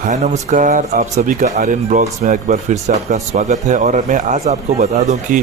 हाय नमस्कार, आप सभी का आर्यन ब्लॉग्स में एक बार फिर से आपका स्वागत है। और मैं आज आपको बता दूं कि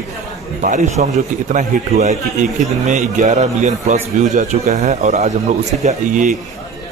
बारिश सॉन्ग जो कि इतना हिट हुआ है कि एक ही दिन में 11 मिलियन प्लस व्यूज आ चुका है। और आज हम लोग उसी का ये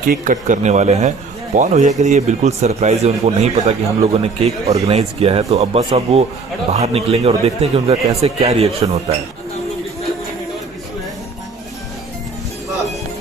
केक कट करने वाले हैं। पवन भैया के लिए बिल्कुल सरप्राइज है, उनको नहीं पता कि हम लोगों ने केक ऑर्गेनाइज किया है। तो अब बस अब वो बाहर निकलेंगे और देखते हैं कि उनका कैसे क्या रिएक्शन होता है।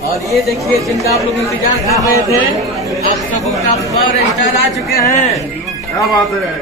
और ये देखिए जिनका आप लोग इंतजार कर रहे थे, आप सबका पावर स्टार आ चुके हैं। क्या बात है।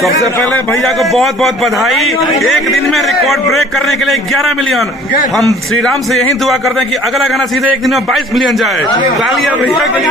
सबसे पहले भैया को बहुत बहुत बधाई। एक दिन में रिकॉर्ड ब्रेक करने के लिए 11 मिलियन। हम श्री राम से यही दुआ करते हैं कि अगला गाना सीधे एक दिन में 22 मिलियन जाए। तालियां भैया के लिए।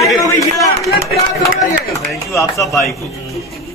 थैंक यू आप सब भाई को।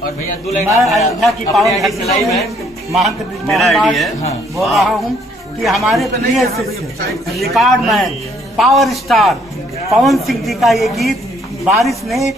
और भैया दो लाइन अयोध्या की पावन धरती लाइव है। महंत मेरा आईडी है। बोल रहा हूँ कि हमारे प्रिय शिष्य record man power star Pawan Singh ji का ये गीत बारिश ने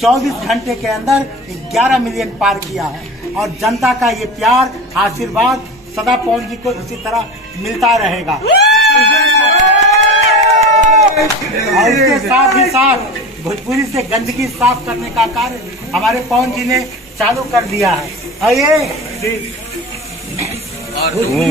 24 घंटे के अंदर 11 मिलियन पार किया है। और जनता का ये प्यार आशीर्वाद सदा पवन जी को इसी तरह मिलता रहेगा। और इसके साथ ही साथ भोजपुरी से गंदगी साफ करने का कार्य हमारे पवन जी ने चालू कर दिया है। आइए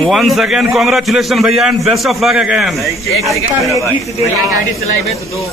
वंस अगेन कांग्रेचुलेशन भैया and best of luck again. एक सेकंड गीत दे रहा है। आईडी से लाइव है तो दो।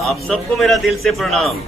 आप सबको मेरा दिल से प्रणाम।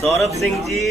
सौरभ सिंह जी,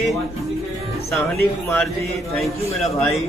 साहनी कुमार जी, थैंक यू मेरा भाई।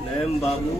नयम बाबू,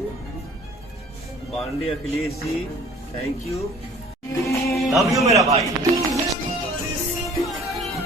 Pandey Akhilesh ji, thank you. Love you मेरा भाई।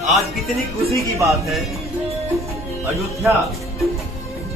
आज कितनी खुशी की बात है, अयोध्या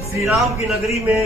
श्री राम की नगरी में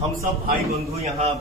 हम सब भाई बंधु यहाँ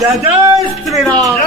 जय जय श्री राम।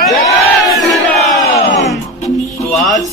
तो आज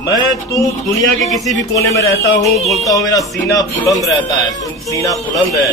मैं दुनिया के किसी भी कोने में रहता हूँ, बोलता हूँ मेरा सीना बुलंद रहता है। तो सीना बुलंद है,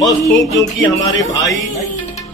मस्त हूँ, क्योंकि हमारे भाई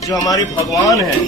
जो हमारे भगवान हैं,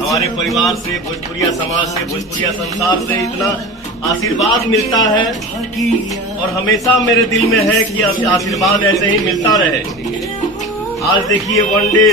हमारे परिवार से, भोजपुरिया समाज से, भोजपुरिया संसार से इतना आशीर्वाद मिलता है। और हमेशा मेरे दिल में है कि आशीर्वाद ऐसे ही मिलता रहे। आज देखिए वन डे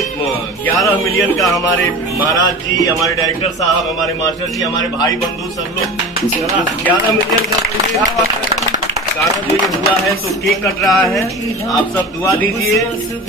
11 मिलियन का हमारे महाराज जी, हमारे डायरेक्टर साहब, हमारे मास्टर जी, हमारे भाई बंधु सब लोग 11 मिलियन का गाना जो ये हुआ है तो केक कट रहा है। आप सब दुआ दीजिए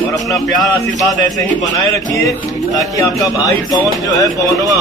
और अपना प्यार आशीर्वाद ऐसे ही बनाए रखिए, ताकि आपका भाई पवन जो है, पवनवा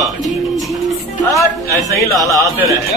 ऐसे ही लहलहाते रहे।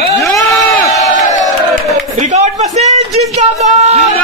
रिकॉर्ड मशीन जिंदाबाद।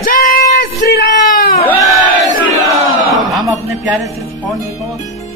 जय श्री राम। जय श्री राम। हम अपने प्यारे शिष्य पवन जी को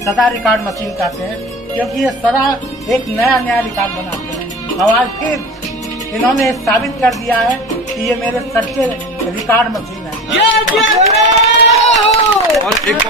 सदा रिकॉर्ड मशीन कहते हैं, क्योंकि ये सदा एक नया रिकॉर्ड बनाते हैं। और आज फिर इन्होंने साबित कर दिया है कि ये मेरे सच्चे रिकॉर्ड मशीन है। और एक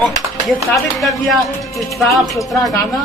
ये साबित कर दिया कि साफ सुथरा गाना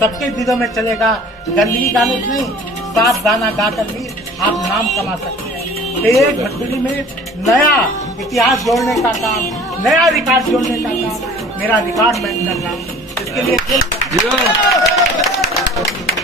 सबके दिलों में चलेगा। गंदगी गाने से नहीं, साफ गाना गाकर भी आप नाम कमा सकते हैं। तो एक भोजपुरी में नया इतिहास जोड़ने का काम, नया रिकॉर्ड जोड़ने का काम मेरा रिकॉर्ड मैन कर रहा हूँ। इसके लिए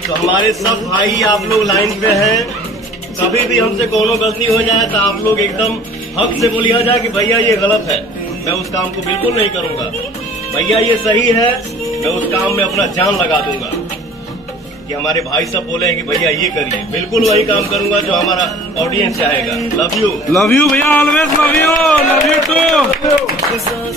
तो हमारे सब भाई आप लोग लाइन पे हैं। कभी भी हमसे कोनो गलती हो जाए तो आप लोग एकदम हक से बोलिया जाए कि भैया ये गलत है, मैं उस काम को बिल्कुल नहीं करूंगा। भैया ये सही है, मैं उस काम में अपना जान लगा दूंगा। कि हमारे भाई सब बोले कि भैया ये करिए, बिल्कुल वही काम करूंगा जो हमारा ऑडियंस चाहेगा। लव यू भैया, ऑलवेज लव यू टू।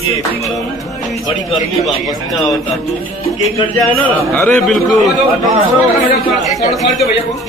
ये बड़ी गर्मी वापस ना होता तो केक कट जाए ना। अरे बिल्कुल।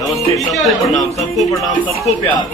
नमस्ते, सबको प्रणाम, सबको प्रणाम, सबको प्यार,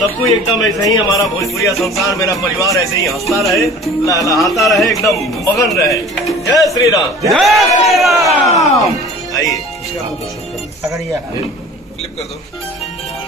सबको एकदम ऐसे ही हमारा भोजपुरिया संसार, मेरा परिवार ऐसे ही हंसता रहे, लहलहाता रहे, एकदम मगन रहे। जय श्री राम। जय श्री राम। आइए पकड़िए, फ्लिप कर दो।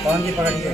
पवन जी पकड़िए।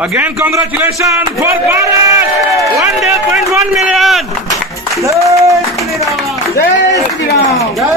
Again, congratulations for Bharat! 1 day, 0.1 million! जय श्री राम। जय श्री राम जय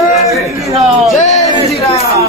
श्री राम जय श्री राम।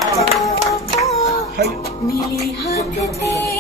मिले हाथ तेरे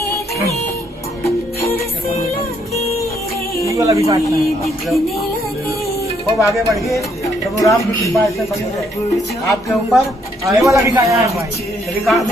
फिर से ये वाला भी काटना है। दिखने लगे। खूब आगे बढ़िए, प्रभु राम की कृपा ऐसे बनी रहे आपके ऊपर। ये वाला भी काटना है भाई, रिकॉर्ड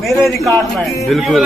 मेरे रिकॉर्ड में बिल्कुल।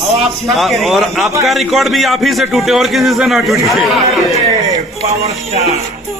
और आप सबके और आपका रिकॉर्ड भी आप ही से टूटे और किसी से ना टूटे। पावर स्टार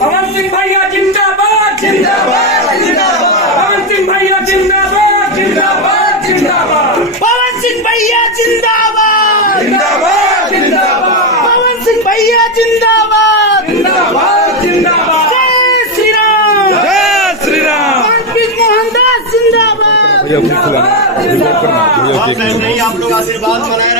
पवन सिंह भैया जिंदाबाद जिंदाबाद जिंदाबाद। पवन सिंह भैया जिंदाबाद जिंदाबाद जिंदाबाद। पवन सिंह भैया जिंदाबाद जिंदाबाद जिंदाबाद। पवन सिंह भैया जिंदाबाद जिंदाबाद जिंदाबाद। जय श्री राम जय श्री राम। मनप्रीत मोहनदास जिंदाबाद। भैया केक खिलाना, रिकॉर्ड करना भैया, आप केक ऐसे ही आप लोग आशीर्वाद बनाए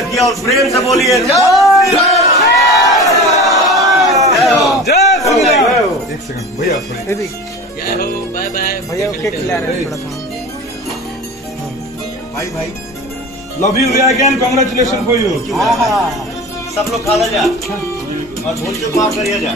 रखिए और प्रेम से बोलिए जय श्री राम। जय श्री राम। एक सेकंड भैया जय हो, बाय बाय भैया केक खिला रहे हैं थोड़ा सा। Love you again, congratulation for you. सब लोग खाना जा और भूल चूक माफ करिए जा।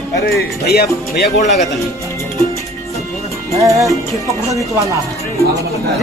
भैया गोड़ लगा था नहीं। किसको फोटो खिंचवाना है?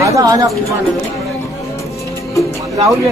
आजा आजा खिंचवाने दो। राहुल जी